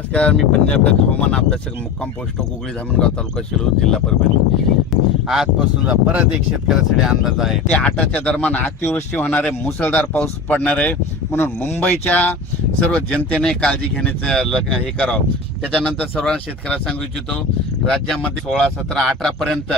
नमस्कार, मी पंजाब हवामान अभ्यासक मुक्काम पोस्ट गुगळी धामणगाव तालुका शिरूर जिल्हा परभणी। आजपासून परत एक शेतकऱ्यासाठी अंदाज आहे। ते 8च्या दरम्यान अतिवृष्टी होणार आहे, मुसळधार पाऊस पडणार आहे, म्हणून मुंबईच्या सर्व जनतेने काळजी घेण्याचं हे करावं। त्याच्यानंतर सर्वांना शेतकऱ्याला सांगू इच्छितो, राज्यामध्ये 16, 17, 18 पर्यंत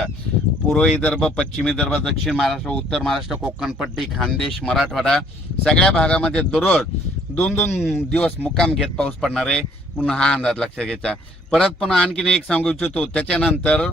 पूर्व विदर्भ, पश्चिम विदर्भ, दक्षिण महाराष्ट्र, उत्तर महाराष्ट्र, कोकणपट्टी, खानदेश, मराठवाडा सगळ्या भागामध्ये दररोज 2-2 दिवस मुक्काम घेत पाऊस पडणार आहे, म्हणून हा अंदाज लक्षात घ्यायचा। परत पुन्हा आणखीन एक सांगू इच्छितो, त्याच्यानंतर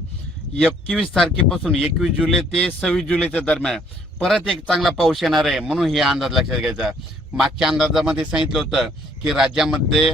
21 तारखेपासून 21 जुलै ते 26 जुलैच्या दरम्यान परत एक चांगला पाऊस येणार आहे, म्हणून हे अंदाज लक्षात घ्यायचा। मागच्या अंदाजामध्ये सांगितलं होतं की राज्यामध्ये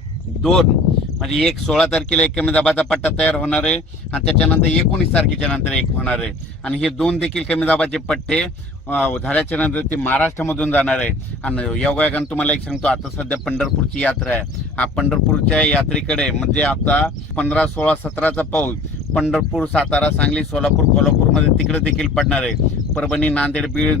2 म्हणजे 16 तारखेला एक कमी दाबाचा पट्टा तयार होणार आहे आणि त्याच्यानंतर 19 तारखेच्या नंतर एक होणार आहे, आणि हे 2 देखील कमी दाबाचे पट्टे झाल्याच्या नंतर ते महाराष्ट्रामधून जाणार आहे। आणि योगायोगाने तुम्हाला एक सांगतो, आता सध्या पंढरपूरची यात्रा आहे। हा पंढरपूरच्या यात्रेकडे म्हणजे आता 15, 16, 17चा पाऊस पंढरपूर, सातारा, सांगली, सोलापूर, कोल्हापूरमध्ये तिकडे देखील पडणार आहे। परभणी, नांदेड, बीड,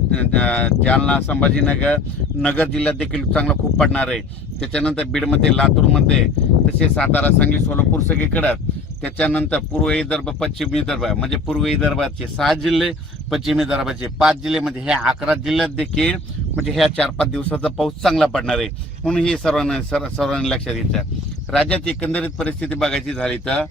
जालना, संभाजीनगर, नगर जिल्ह्यात देखील चांगला खूप पडणार आहे। त्याच्यानंतर बीडमध्ये, लातूरमध्ये, तसेच सातारा, सांगली, सोलापूर सगळीकडे। त्याच्यानंतर पूर्व विदर्भ, पश्चिम विदर्भ म्हणजे पूर्व विदर्भाचे 6 जिल्हे, पश्चिम विदर्भाचे 5 जिल्हे, म्हणजे ह्या 11 जिल्ह्यात देखील म्हणजे ह्या 4-5 दिवसाचा पाऊस चांगला पडणार आहे, म्हणून हे सर्वांनी लक्षात घ्यायचं। राज्यात एकंदरीत परिस्थिती बघायची झाली तर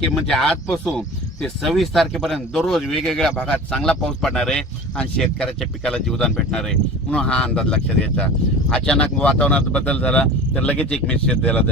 की म्हणजे आजपासून ते 26 तारखेपर्यंत दररोज वेगवेगळ्या भागात चांगला पाऊस पडणार आहे आणि शेतकऱ्याच्या पिकाला जीवदान भेटणार आहे, म्हणून हा अंदाज लक्षात घ्यायचा। अचानक वातावरणात बदल झाला तर लगेच एक मेसेज दिला जाईल।